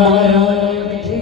महाराज की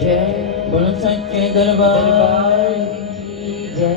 जय। बोलो सच्चे दरबार की जय।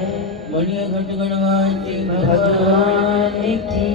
बोलिए घट गणवासी भगवान की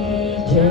जय।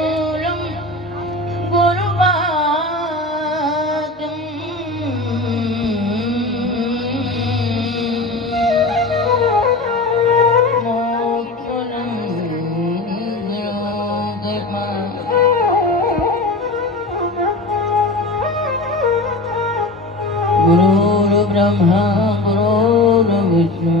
गुरुर्ब्रह्मा गुरुर्विष्णु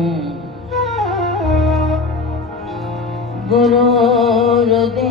गुरुर्देव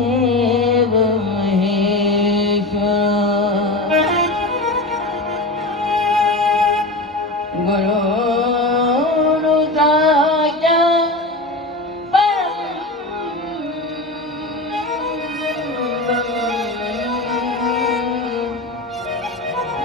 महेश्वरा गुरु साक्षात् परब्रह्म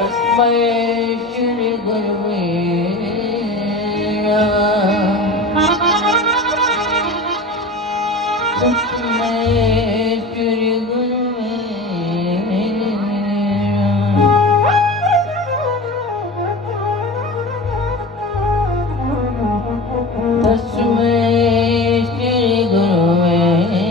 तस्मै श्री गुरुवे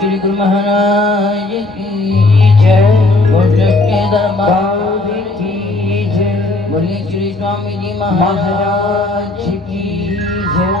श्री गुरु महाराज की जय। बोलिए के दरबार की जय। बोलिए श्री स्वामी जी महाराज की जय।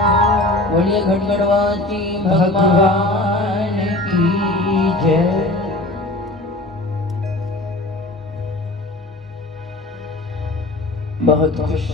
बोलिए घट गणवासी भगवान की जय। बहुत खुश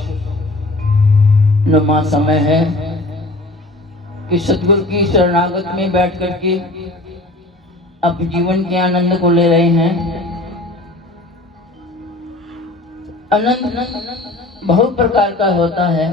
नुमा समय है कि सतगुरु की शरणागत में बैठ करके अब जीवन के आनंद को ले रहे हैं। आनंद बहुत प्रकार का होता है,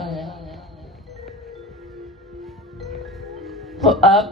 तो आप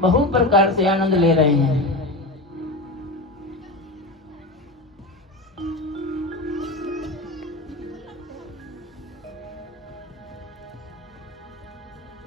बहुत प्रकार से आनंद ले रहे हैं।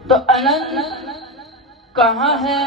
तो आनंद कहाँ है,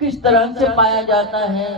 किस तरह से पाया जाता है,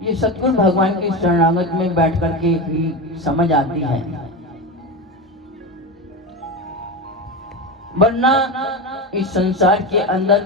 ये सतगुरु भगवान की शरणागत में बैठ करके ही समझ आती है। वरना इस संसार के अंदर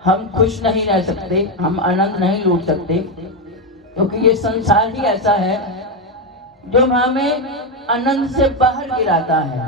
हम खुश नहीं रह सकते, हम आनंद नहीं लूट सकते, क्योंकि ये संसार ही ऐसा है जो हमें आनंद से बाहर गिराता है,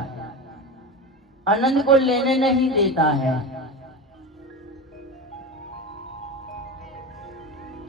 आनंद को लेने नहीं देता है।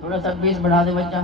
थोड़ा सा बेस बढ़ा दे बच्चा।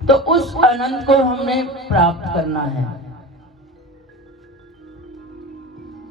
तो उस आनंद को हमने प्राप्त करना है,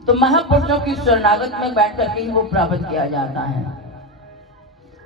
तो महापुरुषों की शरणागत में बैठ करके ही वो प्राप्त किया जाता है।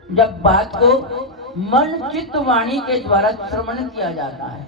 जब बात को मन चित्त वाणी के द्वारा श्रवण किया जाता है,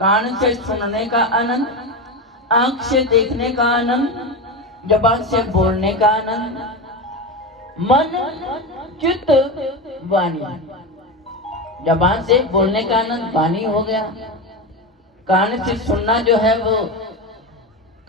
कान से सुनने का आनंद, आंख से देखने का आनंद, जबान से बोलने का आनंद, मन चित्त वाणी। जबान से बोलने का आनंद वाणी हो गया, कान से सुनना जो है वो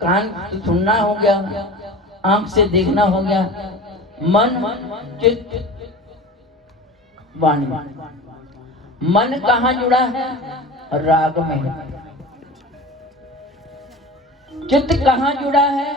कान से सुनना हो गया, आंख से देखना हो गया, मन चित्त वाणी। मन कहाँ जुड़ा है? राग में। चित्त कहाँ जुड़ा है?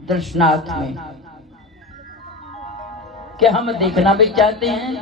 दर्शनार्थ में। कि हम देखना भी चाहते हैं,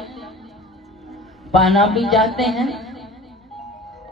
पाना भी चाहते हैं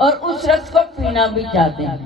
और उस रस को पीना भी चाहते हैं।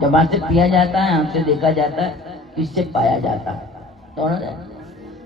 जबान से पिया जाता है, आंख से देखा जाता है, इससे पाया जाता है, दोनों।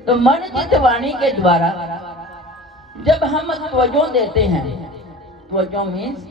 तो मन चित्त वाणी के द्वारा जब हम त्वजों देते हैं, त्वजों मीन्स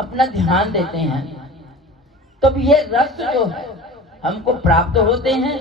अपना ध्यान देते हैं, तब ये रस जो है हमको प्राप्त होते हैं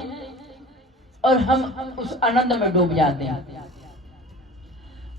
और हम उस आनंद में डूब जाते हैं।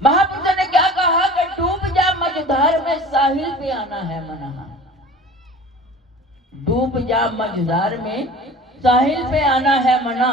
महापुरुष ने क्या कहा कि डूब जा मझधार में, साहिल पे आना है मना। डूब जा मझधार में, साहिल पे आना है मना।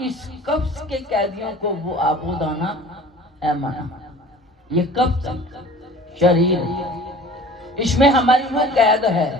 इस कब्ज के कैदियों को वो आबूदाना है मना। ये कब्ज शरीर, इसमें हमारी वो कैद है।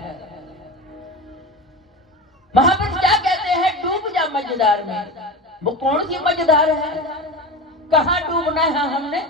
महापुरुष क्या कहते हैं? डूब जा मझधार में। वो कौन सी मझधार है? कहाँ डूबना है हमने?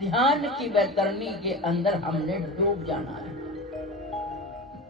ध्यान की वैतरणी के अंदर हमने डूब जाना है।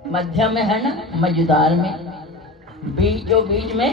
मध्य में है ना, मझधार में, बीचों बीच में,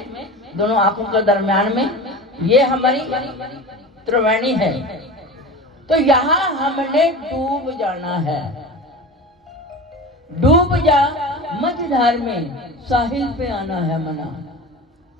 दोनों आंखों के दरमियान में, ये हमारी त्रिवेणी है। तो यहाँ हमने डूब जाना है। डूब जा मझधार में, साहिल पे आना है मना।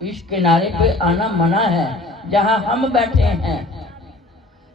इस किनारे पे आना मना है जहाँ हम बैठे हैं।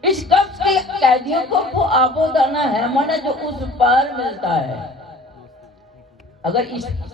इस कब्ज के कैदियों को वो आबोदाना है मना जो उस पार मिलता है। अगर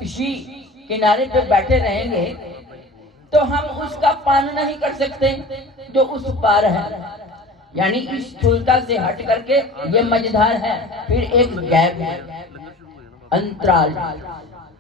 इसी किनारे पे बैठे रहेंगे तो हम उसका पान नहीं कर सकते जो उस पार है। यानी इस स्थूलता से हट करके ये मझधार है, फिर एक गैप है, अंतराल,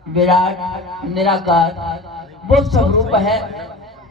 विराट निराकार, वो स्वरूप है,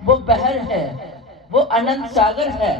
वो बहर है, वो अनंत सागर है,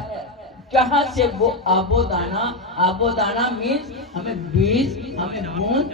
जहाँ से वो आबोदाना, आबोदाना मीन्स हमें बीज, हमें बूंद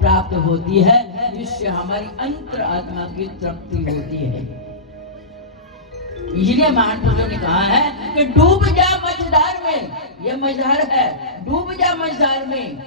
प्राप्त होती है, जिससे हमारी अंतर आत्मा की तृप्ति होती है। इसलिए महापुरुषों ने कहा है कि डूब जा मझधार में, ये मझधार है, डूब जा मझधार में,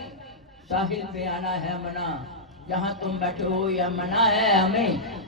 साहिल पे आना है मना। जहाँ तुम बैठे हो यह मना है हमें।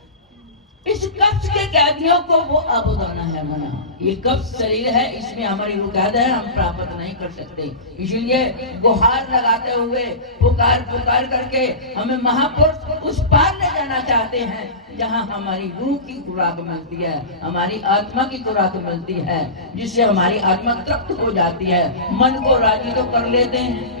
इस कब्ज के कैदियों को वो आबोदाना है मना। ये कब्ज शरीर है, इसमें हमारी वो कैद है, हम प्राप्त नहीं कर सकते। इसीलिए गुहार लगाते हुए पुकार पुकार करके हमें महापुरुष उस पार ले जाना चाहते हैं जहाँ हमारी रूह की खुराक मिलती है, हमारी आत्मा की खुराक मिलती है, जिससे हमारी आत्मा तृप्त हो जाती है। मन को राजी तो कर लेते हैं।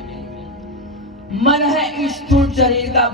मन है इस स्थूल शरीर का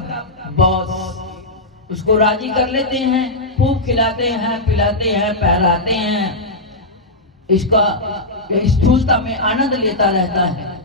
बॉस, उसको राजी कर लेते हैं, खूब खिलाते हैं, पिलाते हैं, पहलाते हैं, इसका स्थूलता में आनंद लेता रहता है।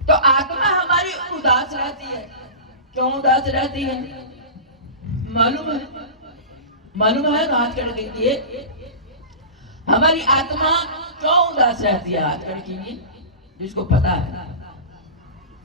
तो आत्मा हमारी उदास रहती है। क्यों उदास रहती है? मालूम है हाथ खड़े कीजिए, हमारी आत्मा क्यों उदास रहती है? हाथ खड़े कीजिए जिसको पता है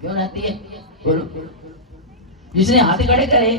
क्यों रहती है, बोलो। जिसने हाथ खड़े करे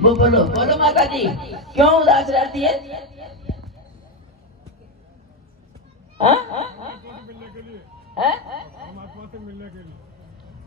वो बोलो, बोलो माता जी क्यों उदास रहती है?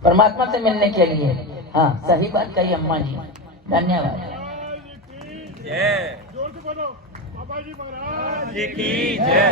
परमात्मा से मिलने के लिए। हाँ, सही बात कही अम्मा जी, धन्यवाद।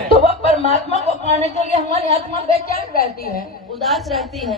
तो वह परमात्मा को पाने के लिए हमारी आत्मा बेचैन रहती है, उदास रहती है,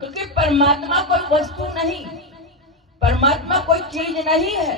क्योंकि परमात्मा कोई वस्तु नहीं, परमात्मा कोई चीज नहीं है।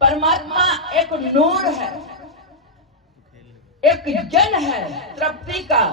परमात्मा एक नूर है, एक जल है तृप्ति का,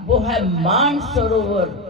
वो है मान सरोवर।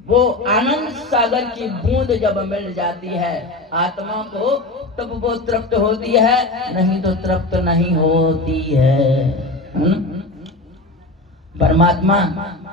वो आनंद सागर की बूंद जब मिल जाती है आत्मा को, तब वो तृप्त होती है, नहीं तो तृप्त नहीं होती है। परमात्मा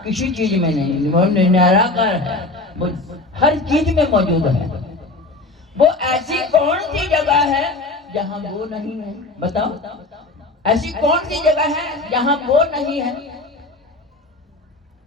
किसी चीज में नहीं, वो निराकार है, वो हर चीज में मौजूद है। वो ऐसी कौन सी जगह है जहाँ वो नहीं है? बताओ, ऐसी कौन सी जगह है जहाँ वो नहीं है?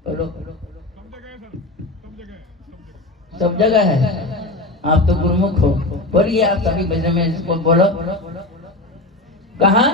बोलो। सब जगह है। आप तो गुरुमुख हो, बोलिए आप सभी भजन में बोलो। कहाँ?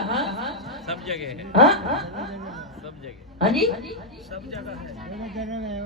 सब जगह है। हाँ, सब जगह। हाँ जी, सब जगह है।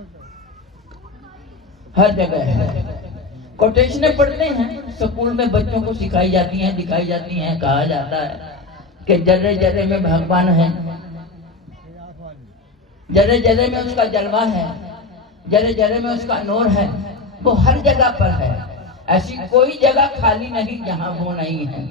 हर जगह है। कोटेशनें पढ़ते हैं, स्कूल में बच्चों को सिखाई जाती हैं, दिखाई जाती हैं, कहा जाता है कि जर्रे जर्रे में भगवान है, जर्रे जर्रे में उसका जलवा है, जर्रे जर्रे में उसका नूर है। वो हर जगह पर है। ऐसी कोई जगह खाली नहीं जहाँ वो नहीं है।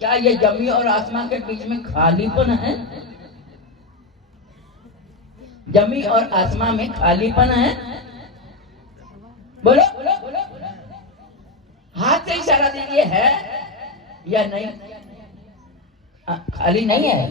क्या ये जमी और आसमां के बीच में खालीपन है? जमी और आसमां में खालीपन है? बोलो, हाथ से इशारा दीजिए, है या नहीं? खाली नहीं है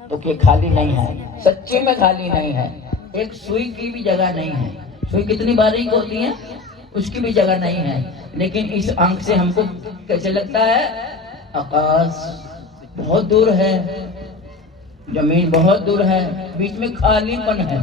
तो क्या खाली नहीं है? सच्चे में खाली नहीं है। एक सुई की भी जगह नहीं है। सुई कितनी बारीक होती है, उसकी भी जगह नहीं है। लेकिन इस आंख से हमको कैसे लगता है? आकाश बहुत दूर है, जमीन बहुत दूर है, बीच में खालीपन है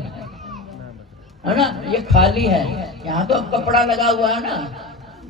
ना? ये खाली है। यहाँ तो अब कपड़ा लगा हुआ है ना,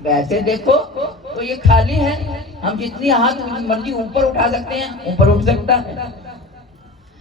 वैसे देखो तो ये खाली है। हम जितनी हाथ मर्जी ऊपर उठा सकते हैं, ऊपर उठ सकता है,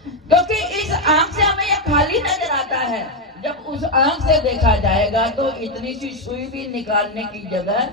क्योंकि इस आंख से हमें ये खाली नजर आता है। जब उस आंख से देखा जाएगा तो इतनी सी सुई भी निकालने की जगह,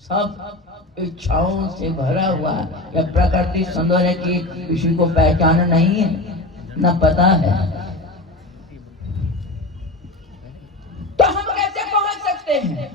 सब इच्छाओं से भरा हुआ है। या प्रकृति सौंदर्य की किसी को पहचान नहीं है, न पता है, तो हम कैसे पहुंच सकते हैं?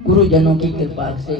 गुरुजनों की कृपा से,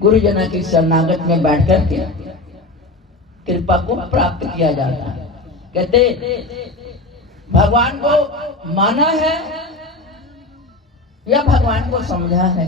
गुरुजनों की शरणागत में बैठकर के कृपा को प्राप्त किया जाता है। कहते भगवान को माना है या भगवान को समझा है?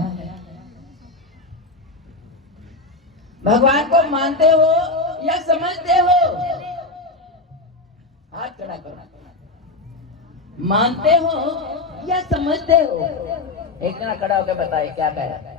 भगवान को मानते हो या समझते हो? हाथ खड़ा करो। मानते हो या समझते हो? एक जना खड़ा होकर बताए क्या कह रहा है।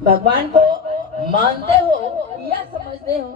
भगवान को मानते हो या समझते हो?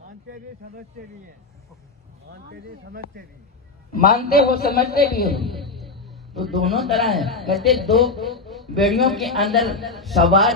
मानते भी समझते भी हैं। मानते भी समझते भी। मानते हो समझते भी हो, तो दोनों तरह है। कहते दो बेड़ियों के अंदर सवार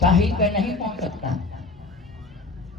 साहिल पे नहीं पहुंच सकता,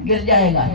गिर जाएगा।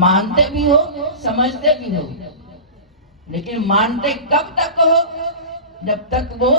मानते भी हो समझते भी हो, लेकिन मानते कब तक हो? जब तक वो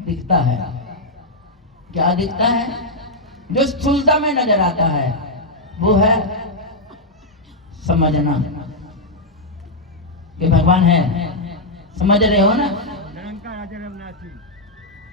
दिखता है। क्या दिखता है? जो स्थूलता में नजर आता है वो है समझना कि भगवान है। समझ रहे हो ना?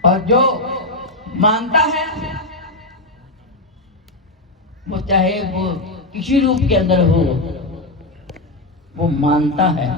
और जो मानता है वो चाहे वो किसी रूप के अंदर हो, वो मानता है।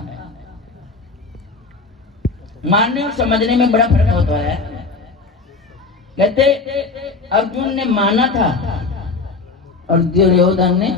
मानने और समझने में बड़ा फर्क होता है। कहते अर्जुन ने माना था और दुर्योधन ने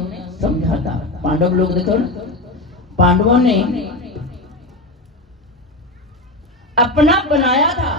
समझा था। पांडव लोग देखो ना, पांडवों ने अपना बनाया था,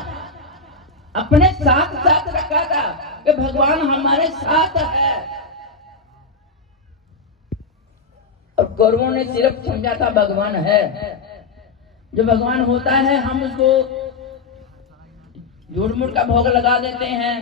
अपने साथ साथ रखा था कि भगवान हमारे साथ है, और कौरवों ने सिर्फ समझा था भगवान है। जो भगवान होता है हम उसको झूठ मूठ का भोग लगा देते हैं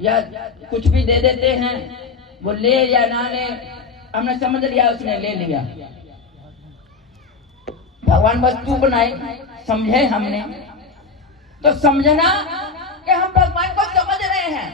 या कुछ भी दे देते हैं, वो ले या ना ले, हमने समझ लिया, उसने ले लिया। भगवान वस्तु बनाए, समझे हमने, तो समझना कि हम भगवान को समझ रहे हैं,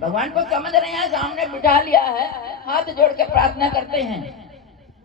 भगवान को समझ रहे हैं, सामने बिठा लिया है, हाथ जोड़ के प्रार्थना करते हैं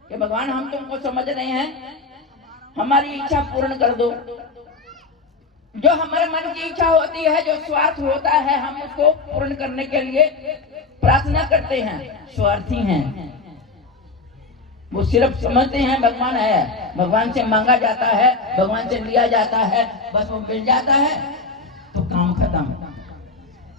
कि भगवान हम तुमको समझ रहे हैं, हमारी इच्छा पूर्ण कर दो। जो हमारे मन की इच्छा होती है, जो स्वार्थ होता है, हम उसको पूर्ण करने के लिए प्रार्थना करते हैं। स्वार्थी हैं वो, सिर्फ समझते हैं भगवान है, भगवान से मांगा जाता है, भगवान से लिया जाता है, बस वो मिल जाता है तो काम खत्म।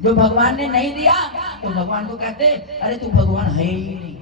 जो भगवान ने नहीं दिया तो भगवान को कहते अरे तू भगवान है ही नहीं।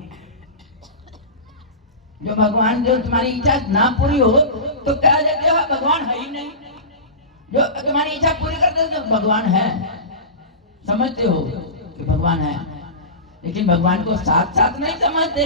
जो भगवान जो तुम्हारी इच्छा ना पूरी हो तो कह देते हो भगवान है ही नहीं, जो तुम्हारी इच्छा पूरी कर देते हो भगवान है, समझते हो कि भगवान है, लेकिन भगवान को साथ साथ नहीं समझते।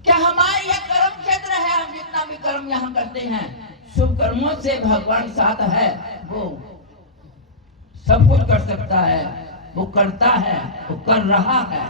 क्या हमारे यह कर्म क्षेत्र है, हम जितना भी कर्म यहाँ करते हैं शुभ कर्मों से भगवान साथ है, वो सब कुछ कर सकता है, वो करता है, वो कर रहा है,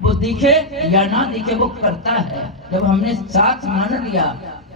वो दिखे या ना दिखे वो करता है। जब हमने साथ मान लिया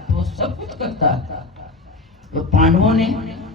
तो वो सब कुछ करता है। तो पांडवों ने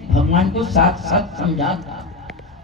भगवान को साथ साथ समझा था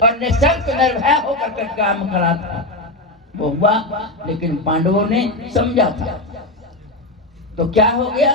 और निशर्त निर्भय होकर के काम करा था, वो हुआ, लेकिन पांडवों ने समझा था। तो क्या हो गया,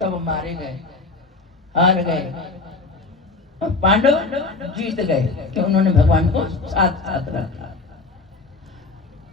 तब मारे गए, हार गए, और पांडव जीत गए कि उन्होंने भगवान को साथ साथ रखा।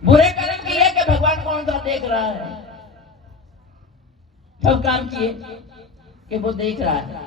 बुरे कर्म किए कि भगवान कौन सा देख रहा है, सब काम किए कि वो देख रहा है,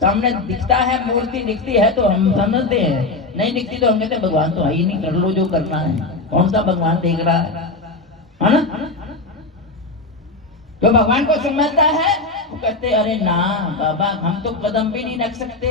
सामने दिखता है, मूर्ति दिखती है तो हम समझते हैं, नहीं दिखती तो हम कहते हैं भगवान तो है ही नहीं, कर लो जो करना है, कौन सा भगवान देख रहा है ना। जो भगवान को समझता है वो कहते अरे ना बाबा, हम तो कदम भी नहीं रख सकते,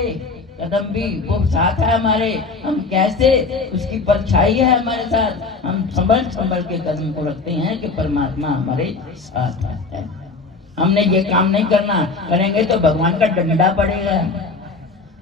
कदम भी, वो साथ है हमारे, हम कैसे, उसकी परछाई है हमारे साथ, हम संभल संभल के कदम को रखते हैं कि परमात्मा हमारे साथ है। हमने ये काम नहीं करना, करेंगे तो भगवान का डंडा पड़ेगा,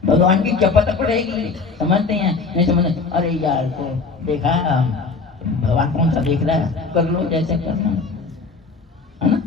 भगवान की चपत पड़ेगी, समझते हैं, नहीं समझते, अरे यार को देखा भगवान कौन सा देख रहा है, कर लो जैसे करना है ना।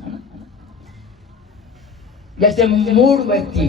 जैसे मूढ़ व्यक्ति,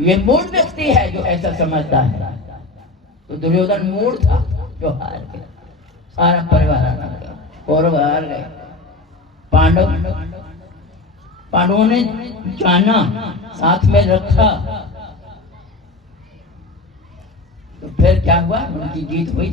ये मूढ़ व्यक्ति है जो ऐसा समझता है। तो दुर्योधन मूढ़ था जो हार गया, सारा परिवार हार गया, कौरव हार गए, पांडवों ने जाना, साथ में रखा, तो फिर क्या हुआ, उनकी जीत हुई,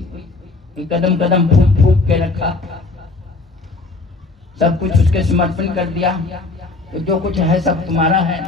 कदम कदम फूक फूक के रखा, सब कुछ उसके समर्पण कर दिया। तो जो कुछ है सब तुम्हारा है,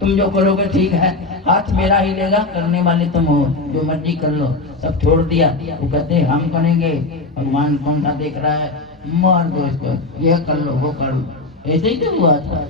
तुम जो करोगे ठीक है, हाथ मेरा ही लेगा, करने वाले तुम हो, जो मर्जी कर लो, सब छोड़ दिया। वो कहते हम करेंगे, भगवान कौन सा देख रहा है, मार दो इसको, ये कर लो वो कर लो, ऐसे ही तो हुआ था।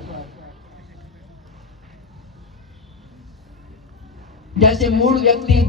जैसे मूढ़ व्यक्ति,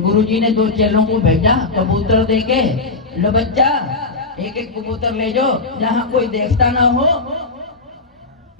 गुरुजी ने 2 चेलों को भेजा कबूतर देके, लो बच्चा एक एक कबूतर ले जाओ, जहाँ कोई देखता ना हो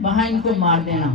वहां इनको मार देना।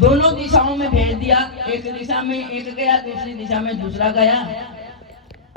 दोनों दिशाओं में भेज दिया, एक दिशा में एक गया, दूसरी दिशा में दूसरा गया,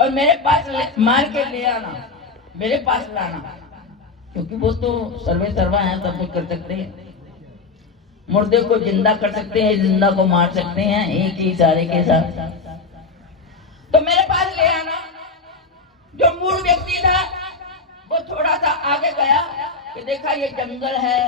और मेरे पास मार के ले आना, मेरे पास लाना, क्योंकि वो तो सर्वे सर्वा है, सब कुछ कर सकते हैं, मुर्दे को जिंदा कर सकते हैं, जिंदा को मार सकते हैं एक ही इशारे के साथ। तो मेरे पास ले आना। जो मूढ़ व्यक्ति था वो थोड़ा सा आगे गया कि देखा ये जंगल है,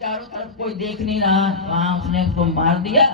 चारों तरफ कोई देख नहीं रहा, वहां उसने उसको मार दिया,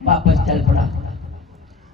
वापस चल पड़ा।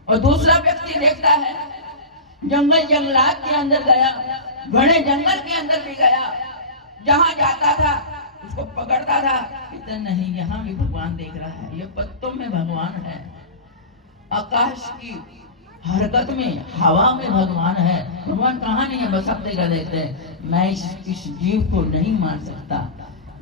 और दूसरा व्यक्ति देखता है, जंगल जंगलात के अंदर गया, घने जंगल के अंदर भी गया, जहां जाता था उसको पकड़ता था, कहता नहीं यहाँ भी भगवान देख रहा है, ये पत्तों में भगवान है, आकाश की हरकत में, हवा में भगवान है, भगवान कहाँ नहीं है, बस सब जगह देखते हैं। मैं इस जीव को नहीं मार सकता,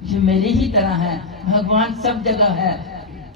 ये मेरी ही तरह है, भगवान सब जगह है,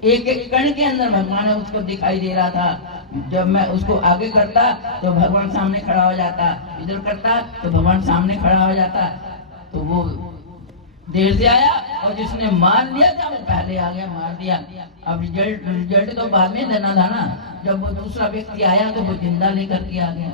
एक एक कण के अंदर भगवान है, उसको दिखाई दे रहा था। जब मैं उसको आगे करता तो भगवान सामने खड़ा हो जाता, इधर करता तो भगवान सामने खड़ा हो जाता। तो वो देर से आया और जिसने मार लिया था वो पहले आ गया, मार दिया। अब रिजल्ट तो बाद में देना था ना, जब वो दूसरा व्यक्ति आया तो वो जिंदा लेकर के आ गया।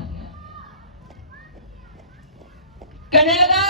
कहने लगा,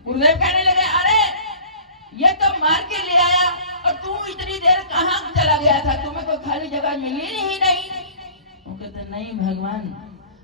गुरुदेव कहने लगे, अरे ये तो मार के ले आया और तू इतनी देर कहाँ चला गया था, तुम्हें तो खाली जगह मिली ही नहीं। वो कहते नहीं भगवान,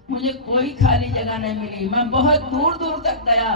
मुझे कोई खाली जगह नहीं मिली, मैं बहुत दूर दूर तक गया,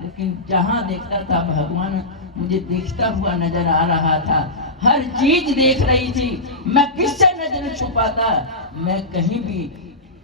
लेकिन जहाँ देखता था भगवान मुझे देखता हुआ नजर आ रहा था, हर चीज देख रही थी, मैं किससे नजर छुपाता, मैं कहीं भी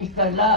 इकल्ला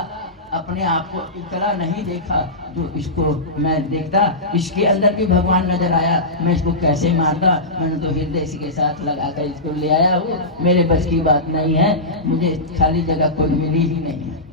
अपने आप को इकल्ला नहीं देखा, जो इसको मैं देखता, इसके अंदर भी भगवान नजर आया, मैं इसको कैसे मारता, मैंने तो हृदय के साथ लगाकर इसको ले आया हूँ, मेरे बस की बात नहीं है, मुझे खाली जगह कोई मिली ही नहीं है।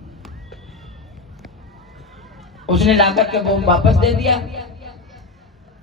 उसने ला करके वो वापस दे दिया।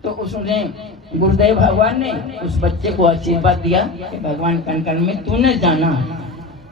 तो उसने गुरुदेव भगवान ने उस बच्चे को आशीर्वाद दिया कि भगवान कण कण में तूने जाना।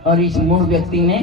और इस मूढ़ व्यक्ति ने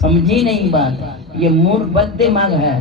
समझी नहीं बात, ये मूढ़ बद दिमाग है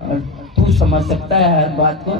और तू समझ सकता है हर बात को।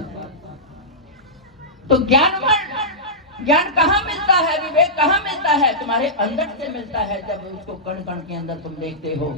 तो ज्ञान कहाँ मिलता है, विवेक कहाँ मिलता है? तुम्हारे अंदर से मिलता है। जब उसको कण कण के अंदर तुम देखते हो,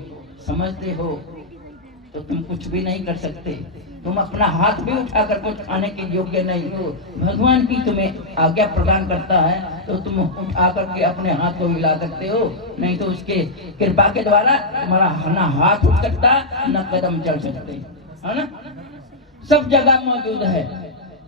समझते हो, तो तुम कुछ भी नहीं कर सकते। तुम अपना हाथ भी उठाकर कुछ खाने के योग्य नहीं हो। भगवान की तुम्हें आज्ञा प्रदान करता है तो तुम उठा करके अपने हाथ को हिला सकते हो, नहीं तो उसके कृपा के द्वारा तुम्हारा न हाथ उठ सकता न कदम चल सकते, है ना? सब जगह मौजूद है।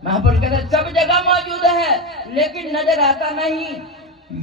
महापुरुष कहते सब जगह मौजूद है, लेकिन नजर आता नहीं।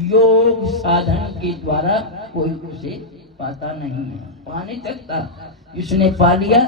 योग साधन के द्वारा कोई उसे पाता नहीं है, पा नहीं सकता। जिसने पा लिया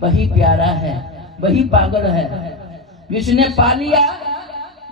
वही प्यारा है, वही पागल है। जिसने पा लिया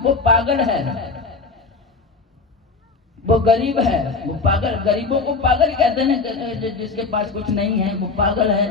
वो पागल है, वो गरीब है, वो पागल। गरीबों को पागल कहते हैं, जिसके पास कुछ नहीं है वो पागल है।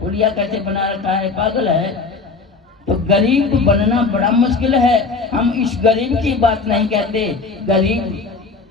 पुलिया कैसे बना रखा है, पागल है। तो गरीब बनना बड़ा मुश्किल है। हम इस गरीब की बात नहीं कहते। गरीब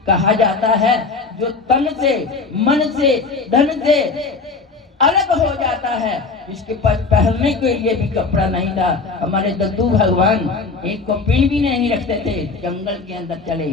कहा जाता है जो तन से, मन से, धन से अलग हो जाता है। इसके पास पहनने के लिए भी कपड़ा नहीं था। हमारे दद्दू भगवान एक को पिन भी नहीं रखते थे, जंगल के अंदर चले,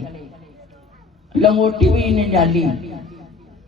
लंगोटी भी नहीं डाली।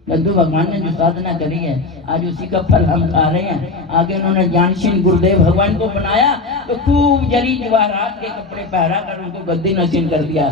दद्दू भगवान ने जो साधना करी है आज उसी का फल हम खा रहे हैं। आगे उन्होंने ज्ञानशील गुरुदेव भगवान को बनाया तो खूब जरी जवाहरात के कपड़े पहरा कर उनको गद्दी नशीन कर दिया।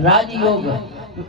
राजयोग,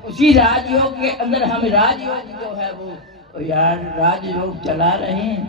उसी राजयोग के अंदर हम राजयोग जो है वो यार राजयोग चला रहे हैं,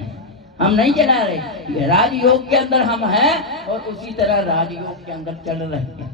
हम नहीं चला रहे। राजयोग के अंदर हम हैं और उसी तरह राजयोग के अंदर चल रहे हैं,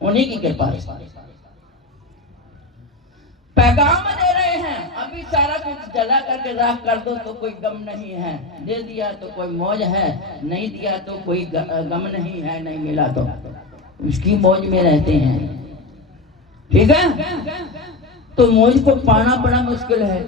उन्हीं की कृपा से। पैगाम दे रहे हैं, अभी सारा कुछ जला करके राख कर दो तो कोई गम नहीं है, दे दिया तो कोई मौज है, नहीं दिया तो कोई गम नहीं है, नहीं मिला तो उसकी मौज में रहते हैं। ठीक है, तो मौज को पाना बड़ा मुश्किल है।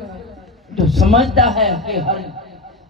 जो समझता है कि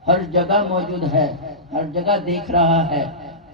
हर जगह मौजूद है, हर जगह देख रहा है,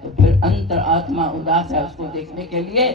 तो फिर अंतर आत्मा उदास है उसको देखने के लिए,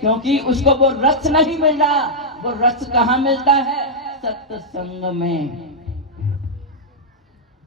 क्योंकि उसको वो रस नहीं मिल रहा। वो रस कहाँ मिलता है? सत्संग में।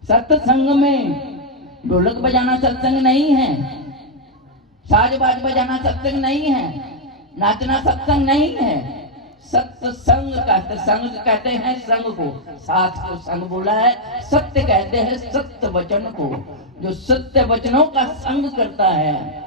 सत्संग में ढोलक बजाना सत्संग नहीं है, साज बाज बजाना सत्संग नहीं है, नाचना सत्संग नहीं है। सत्संग कहते, संग कहते हैं संग को, साथ को संग बोला है। सत्य कहते हैं सत्य वचन को। जो सत्य वचनों का संग करता है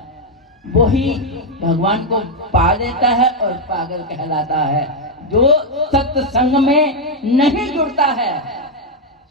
वही भगवान को पा लेता है और पागल कहलाता है। जो सत्संग में नहीं जुड़ता है,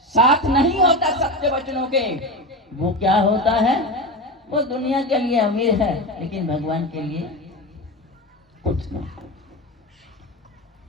साथ नहीं होता सत्य वचनों के, वो क्या होता है? वो दुनिया के लिए अमीर है लेकिन भगवान के लिए कुछ नहीं,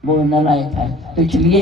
वो नालायक है। तो इसलिए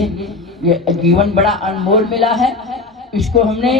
ये जीवन बड़ा अनमोल मिला है। इसको हमने,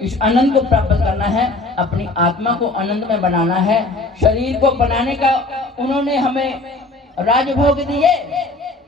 इस आनंद को प्राप्त करना है, अपनी आत्मा को आनंद में बनाना है। शरीर को बनाने का उन्होंने हमें राजभोग दिए,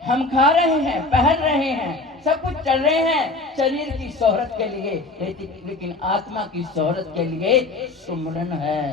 हम खा रहे हैं, पहन रहे हैं, सब कुछ चल रहे हैं शरीर की शोहरत के लिए, लेकिन आत्मा की शोहरत के लिए सुमरन है।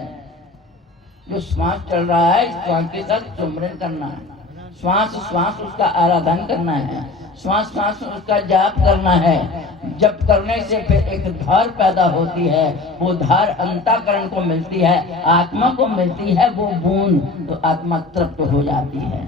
जो श्वास चल रहा है, श्वास के साथ सुमरन करना है। श्वास श्वास उसका आराधन करना है, श्वास श्वास उसका जाप करना है। जप करने से फिर एक धार पैदा होती है, वो धार अंतःकरण को मिलती है, आत्मा को मिलती है वो बूंद, तो आत्मा तृप्त हो जाती है।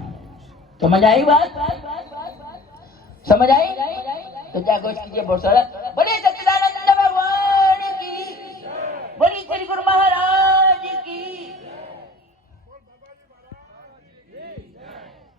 समझ आई बात? समझ आई? तो जागो कीजिए बहुत सारा। बड़े सच्चिदानंद भगवान की, बड़ी श्री गुरु महाराज की।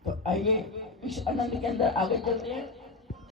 तो आइए इस आनंद के अंदर आगे चलते हैं।